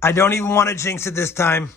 I don't even want to jinx it this time.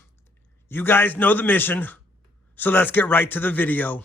You guys know the mission, so let's get right to the video.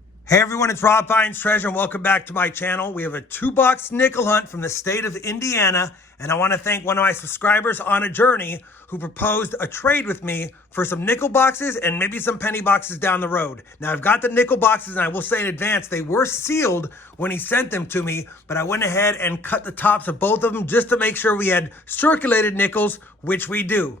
Hey everyone, it's RobFindsTreasure and welcome back to my channel. We have a 2-box nickel hunt from the state of Indiana, and I want to thank one of my subscribers on a journey who proposed a trade with me for some nickel boxes and maybe some penny boxes down the road. Now I've got the nickel boxes, and I will say in advance, they were sealed when he sent them to me, but I went ahead and cut the tops of both of them just to make sure we had circulated nickels, which we do.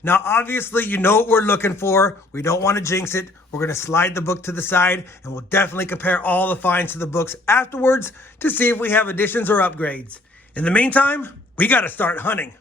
Now, obviously, you know what we're looking for. We don't want to jinx it. We're going to slide the book to the side, and we'll definitely compare all the finds to the books afterwards to see if we have additions or upgrades. In the meantime, we got to start hunting.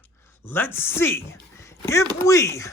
Let's see if we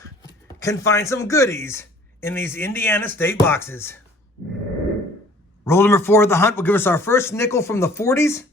can find some goodies in these Indiana state boxes. Roll number 4 of the hunt will give us our first nickel from the 40s.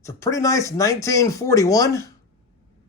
It's a pretty nice 1941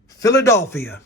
Philadelphia.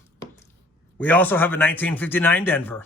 We also have a 1959 Denver.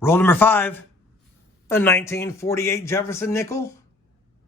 Roll number 5, a 1948 Jefferson nickel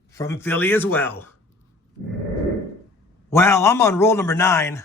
from Philly as well. Well, I'm on roll number 9.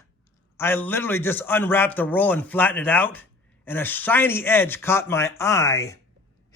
I literally just unwrapped the roll and flattened it out, and a shiny edge caught my eye.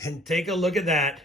And take a look at that.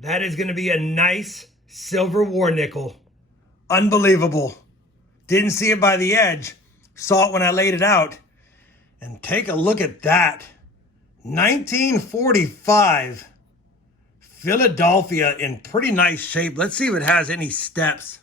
That is going to be a nice silver war nickel. Unbelievable. Didn't see it by the edge. Saw it when I laid it out. And take a look at that. 1945 Philadelphia in pretty nice shape. Let's see if it has any steps.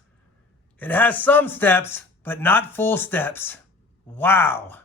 It has some steps, but not full steps. Wow.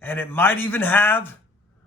And it might even have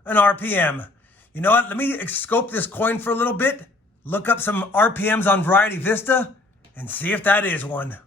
an RPM. You know what? Let me scope this coin for a little bit. Look up some RPMs on Variety Vista and see if that is one.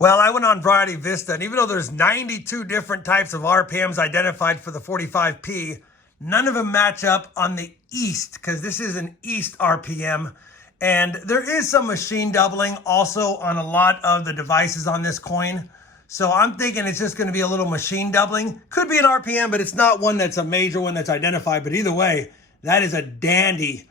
Well, I went on Variety Vista, and even though there's 92 different types of RPMs identified for the 45P, none of them match up on the East, because this is an East RPM. And there is some machine doubling also on a lot of the devices on this coin. So I'm thinking it's just going to be a little machine doubling. Could be an RPM, but it's not one that's a major one that's identified. But either way, that is a dandy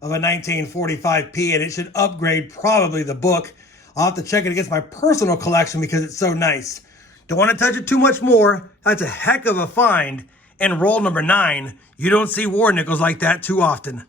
of a 1945P, and it should upgrade probably the book. I'll have to check it against my personal collection because it's so nice. Don't want to touch it too much more. That's a heck of a find. And roll number 9, you don't see war nickels like that too often.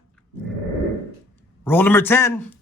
Roll number 10,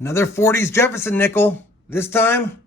another 40s Jefferson nickel. This time,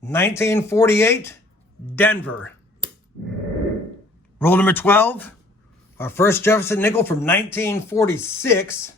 1948 Denver. Roll number 12, our first Jefferson nickel from 1946.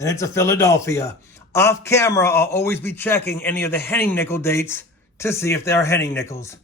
And it's a Philadelphia. Off camera, I'll always be checking any of the Henning nickel dates to see if they are Henning nickels.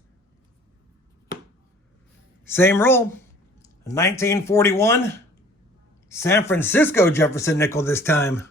Same roll. 1941 San Francisco Jefferson nickel this time.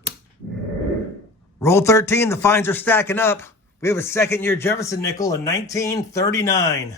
Roll 13, the finds are stacking up. We have a second-year Jefferson nickel in 1939.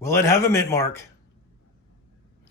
Will it have a mint mark?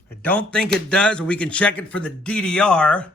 I don't think it does, but we can check it for the DDR.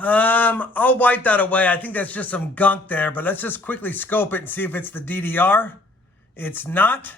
I'll wipe that away. I think that's just some gunk there, but let's just quickly scope it and see if it's the DDR. It's not.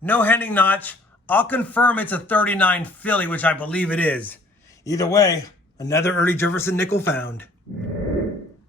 No Henning notch. I'll confirm it's a 39 Philly, which I believe it is. Either way, another early Jefferson nickel found.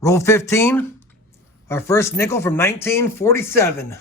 Roll 15, our first nickel from 1947.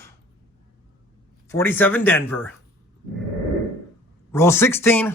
47 Denver. Roll 16,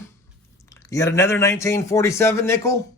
yet another 1947 nickel.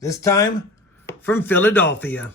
This time from Philadelphia.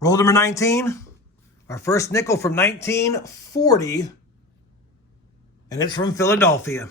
Roll number 19, our first nickel from 1940, and it's from Philadelphia.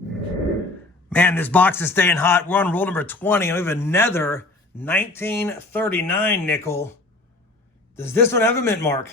Man, this box is staying hot. We're on roll number 20, and we have another 1939 nickel. Does this one have a mint mark?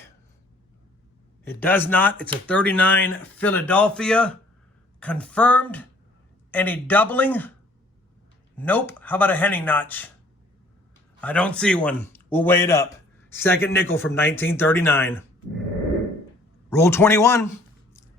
It does not. It's a 39 Philadelphia. Confirmed. Any doubling? Nope. How about a Henning notch? I don't see one. We'll weigh it up. Second nickel from 1939. Roll 21.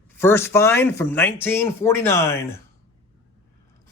First find from 1949.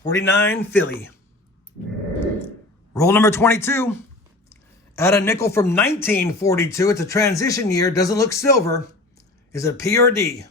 49 Philly. Roll number 22. Add a nickel from 1942. It's a transition year. Doesn't look silver. Is it P or D?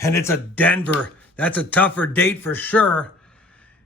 And it's a Denver. That's a tougher date for sure.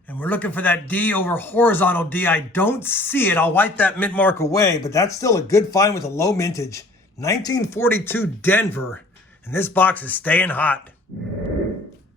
And we're looking for that D over horizontal D. I don't see it. I'll wipe that mint mark away, but that's still a good find with a low mintage. 1942 Denver. And this box is staying hot.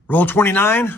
Roll 29.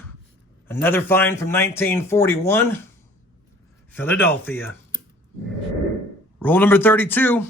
Another find from 1941. Philadelphia. Roll number 32.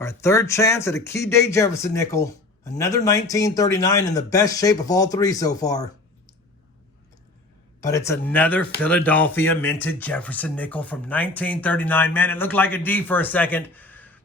Our third chance at a key date Jefferson nickel. Another 1939 in the best shape of all three so far. But it's another Philadelphia minted Jefferson nickel from 1939. Man, it looked like a D for a second,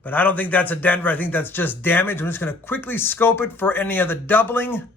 but I don't think that's a Denver. I think that's just damage. I'm just going to quickly scope it for any of the doubling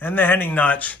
and the Henning notch.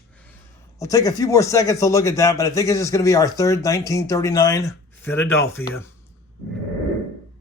I'll take a few more seconds to look at that, but I think it's just going to be our third 1939 Philadelphia.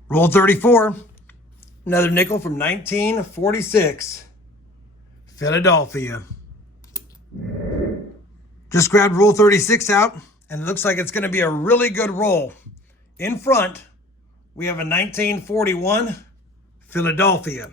Roll 34. Another nickel from 1946. Philadelphia. Just grabbed roll 36 out, and it looks like it's going to be a really good roll. In front, we have a 1941 Philadelphia.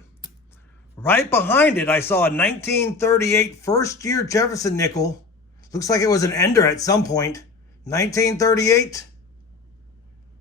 Right behind it, I saw a 1938 first-year Jefferson nickel. Looks like it was an ender at some point. 1938.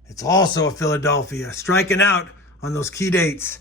It's also a Philadelphia, striking out on those key dates.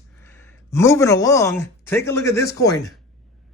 Moving along, take a look at this coin.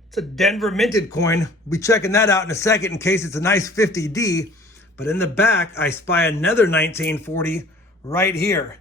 It's a Denver minted coin. We'll be checking that out in a second in case it's a nice 50D. But in the back, I spy another 1940 right here.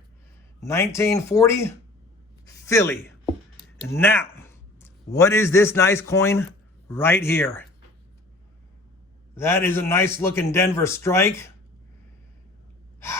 1940, Philly. And now, what is this nice coin right here? That is a nice looking Denver strike.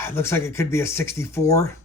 It looks like it could be a 64.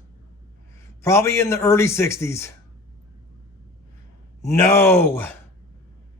Probably in the early 60s. No.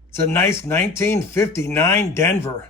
It's a nice 1959 Denver.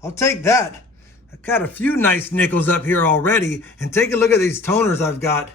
I'll take that. I've got a few nice nickels up here already. And take a look at these toners I've got.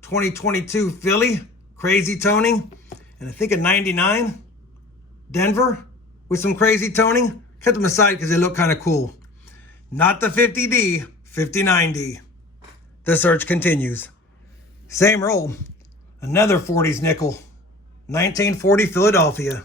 2022 Philly, crazy toning. And I think a 99 Denver with some crazy toning. Kept them aside because they look kind of cool. Not the 50D, 59D. The search continues. Same roll. Another 40s nickel. 1940 Philadelphia.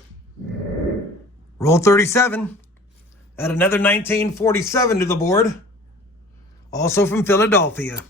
Roll 37. Add another 1947 to the board. Also from Philadelphia.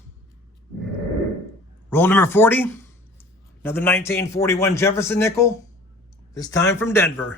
Roll number 40. Another 1941 Jefferson nickel. This time from Denver.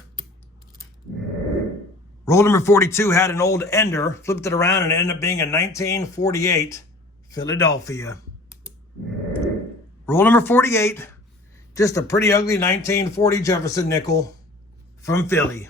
Roll number 42 had an old ender. Flipped it around and it ended up being a 1948 Philadelphia. Roll number 48. Just a pretty ugly 1940 Jefferson nickel from Philly.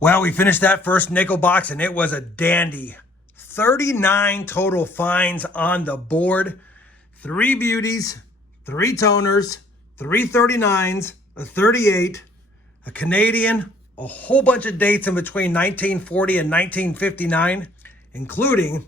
Well, we finished that first nickel box and it was a dandy. 39 total finds on the board. 3 beauties, 3 toners, 3 39s, a 38, a Canadian, a whole bunch of dates in between 1940 and 1959, including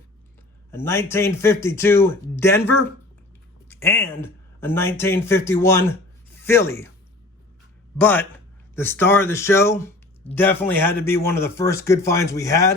a 1952 Denver and a 1951 Philly. But the star of the show definitely had to be one of the first good finds we had,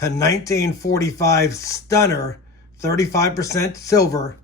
a 1945 stunner, 35% silver,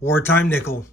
wartime nickel.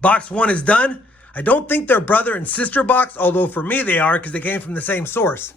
Box 1 is done. I don't think they're brother and sister box, although for me they are because they came from the same source.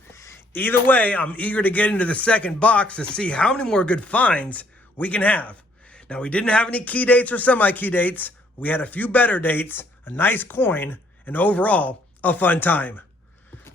Either way, I'm eager to get into the second box to see how many more good finds we can have. Now, we didn't have any key dates or semi-key dates. We had a few better dates, a nice coin, and overall, a fun time.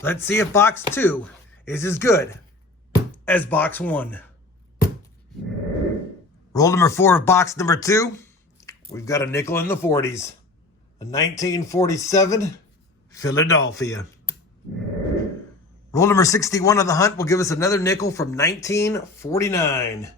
Let's see if box 2 is as good as box 1. Roll number 4 of box number 2. We've got a nickel in the 40s. A 1947 Philadelphia. Roll number 61 of the hunt will give us another nickel from 1949.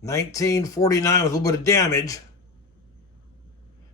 1949 with a little bit of damage.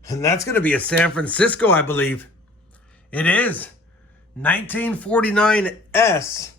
And that's going to be a San Francisco, I believe. It is. 1949S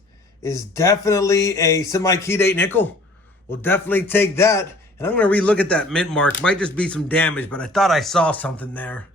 is definitely a semi-key date nickel. We'll definitely take that. And I'm going to re-look at that mint mark. Might just be some damage, but I thought I saw something there.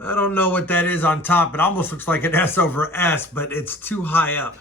I don't know what that is on top. It almost looks like an S over S, but it's too high up.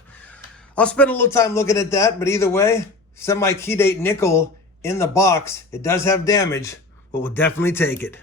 I'll spend a little time looking at that, but either way, semi-key date nickel in the box. It does have damage, but we'll definitely take it.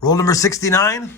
Roll number 69.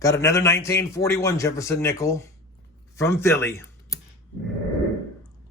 Got another 1941 Jefferson nickel from Philly.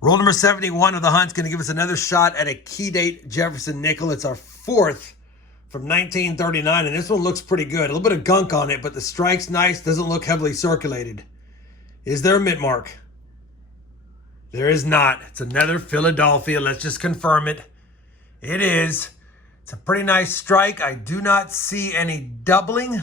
Roll number 71 of the hunt's going to give us another shot at a key date Jefferson nickel. It's our fourth from 1939, and this one looks pretty good. A little bit of gunk on it, but the strike's nice. Doesn't look heavily circulated. Is there a mint mark? There is not. It's another Philadelphia. Let's just confirm it. It is. It's a pretty nice strike. I do not see any doubling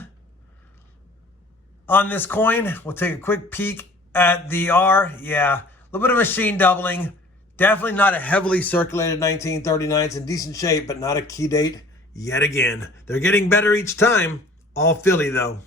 on this coin. We'll take a quick peek at the R. Yeah. A little bit of machine doubling. Definitely not a heavily circulated 1939. It's in decent shape, but not a key date yet again. They're getting better each time. All Philly, though.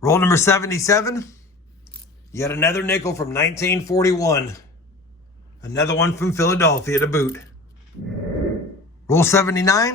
Roll number 77. Yet another nickel from 1941. Another one from Philadelphia to boot. Roll 79.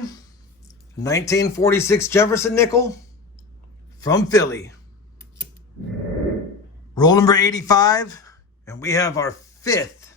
1946 Jefferson nickel from Philly. Roll number 85. And we have our fifth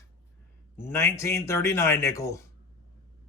1939 nickel.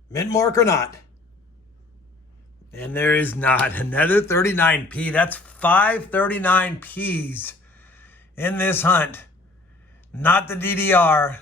Mint mark or not? And there is not. Another 39p. That's 5 39p's in this hunt. Not the DDR.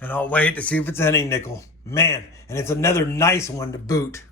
And I'll wait to see if it's any nickel. Man, and it's another nice one to boot.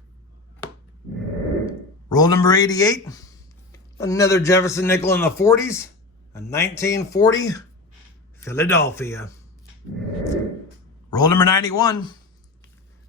Roll number 88. Another Jefferson nickel in the 40s. A 1940 Philadelphia. Roll number 91.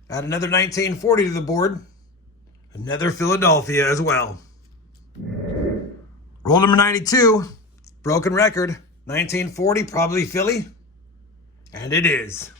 Add another 1940 to the board. Another Philadelphia as well. Roll number 92. Broken record. 1940, probably Philly. And it is.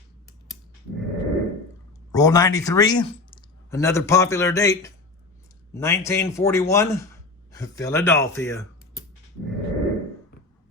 Roll 93. Another popular date. 1941, Philadelphia.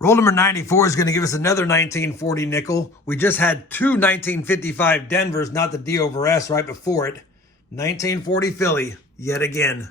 Roll number 94 is going to give us another 1940 nickel. We just had two 1955 Denvers, not the D over S right before it. 1940 Philly, yet again.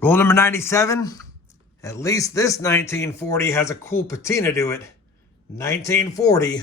Roll number 97. At least this 1940 has a cool patina to it. 1940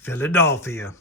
Philadelphia.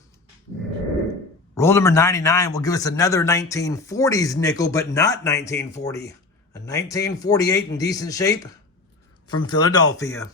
Roll number 99 will give us another 1940s nickel, but not 1940. A 1948 in decent shape from Philadelphia.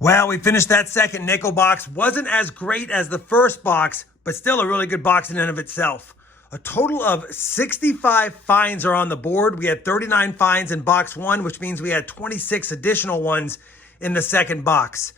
Well, we finished that second nickel box. Wasn't as great as the first box, but still a really good box in and of itself. A total of 65 finds are on the board. We had 39 finds in box one, which means we had 26 additional ones in the second box.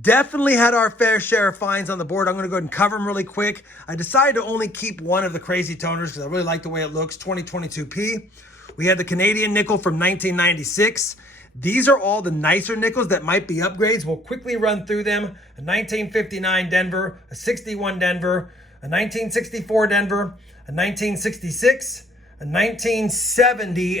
Definitely had our fair share of finds on the board. I'm going to go ahead and cover them really quick. I decided to only keep one of the crazy toners because I really like the way it looks, 2022p. We had the Canadian nickel from 1996. These are all the nicer nickels that might be upgrades. We'll quickly run through them. A 1959 Denver, a 61 Denver, a 1964 Denver, a 1966, a 1970,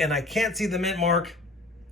and I can't see the mint mark,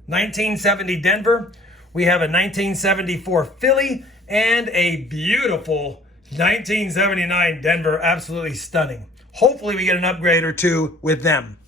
1970 Denver. We have a 1974 Philly and a beautiful 1979 Denver. Absolutely stunning. Hopefully we get an upgrade or two with them.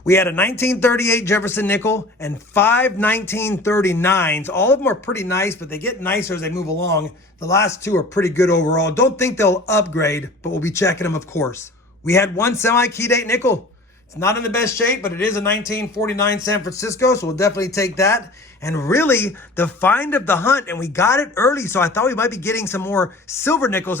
We had a 1938 Jefferson nickel and 5 1939s. All of them are pretty nice, but they get nicer as they move along. The last two are pretty good overall. Don't think they'll upgrade, but we'll be checking them, of course. We had one semi-key date nickel. It's not in the best shape, but it is a 1949 San Francisco, so we'll definitely take that. And really, the find of the hunt, and we got it early, so I thought we might be getting some more silver nickels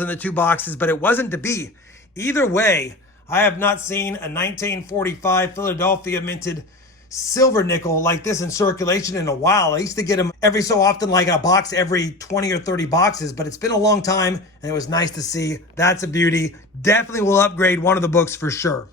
in the two boxes, but it wasn't to be. Either way, I have not seen a 1945 Philadelphia minted silver nickel like this in circulation in a while. I used to get them every so often, like a box every 20 or 30 boxes, but it's been a long time, and it was nice to see. That's a beauty. Definitely will upgrade one of the books for sure.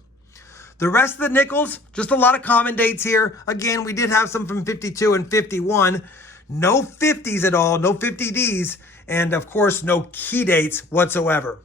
The rest of the nickels, just a lot of common dates here. Again, we did have some from 52 and 51. No 50s at all, no 50Ds, and of course, no key dates whatsoever.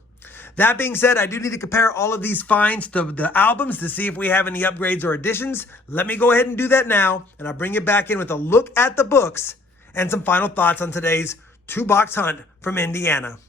That being said, I do need to compare all of these finds to the albums to see if we have any upgrades or additions. Let me go ahead and do that now, and I'll bring you back in with a look at the books and some final thoughts on today's two-box hunt from Indiana.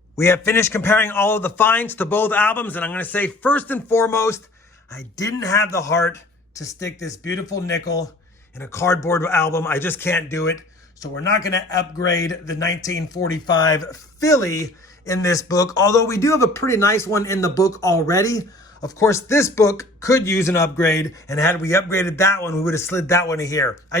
We have finished comparing all of the finds to both albums, and I'm going to say first and foremost, I didn't have the heart to stick this beautiful nickel in a cardboard album. I just can't do it. So we're not going to upgrade the 1945 Philly in this book, although we do have a pretty nice one in the book already. Of course, this book could use an upgrade, and had we upgraded that one, we would have slid that one in here. I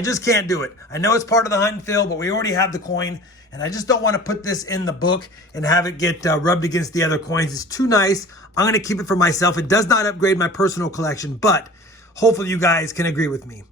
just can't do it. I know it's part of the hunt and fill, but we already have the coin, And I just don't want to put this in the book and have it get rubbed against the other coins. It's too nice. I'm going to keep it for myself. It does not upgrade my personal collection, but hopefully you guys can agree with me.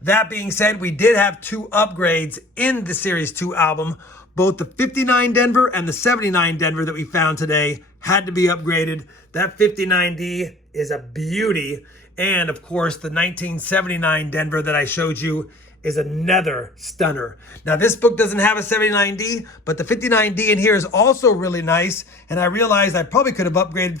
That being said, we did have 2 upgrades in the Series 2 album. Both the 59 Denver and the 79 Denver that we found today had to be upgraded. That 59D is a beauty. And of course, the 1979 Denver that I showed you is another stunner. Now, this book doesn't have a 79D, but the 59D in here is also really nice. And I realized I probably could have upgraded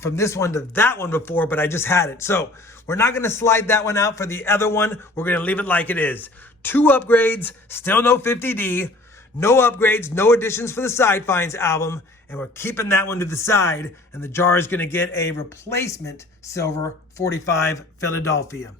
from this one to that one before, but I just had it. So we're not going to slide that one out for the other one. We're going to leave it like it is. 2 upgrades, still no 50D, no upgrades, no additions for the Side Finds album. And we're keeping that one to the side. And the jar is going to get a replacement silver 45 Philadelphia.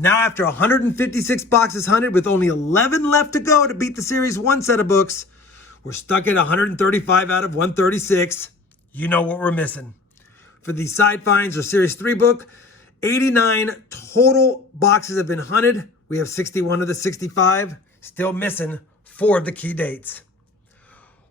Now, after 156 boxes hunted with only 11 left to go to beat the Series 1 set of books, we're stuck at 135 out of 136. You know what we're missing. For the Side Finds or Series 3 book, 89 total boxes have been hunted. We have 61 of the 65. Still missing 4 of the key dates.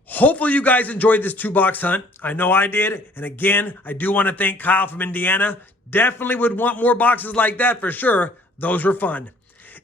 Hopefully you guys enjoyed this 2-box hunt. I know I did. And again, I do want to thank Kyle from Indiana. Definitely would want more boxes like that for sure. Those were fun.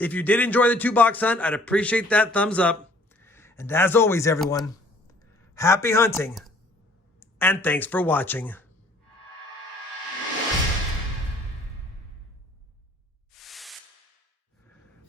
If you did enjoy the 2-box hunt, I'd appreciate that thumbs up. And as always, everyone, happy hunting and thanks for watching.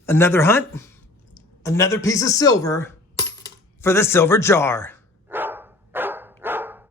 Another hunt, another piece of silver for the silver jar.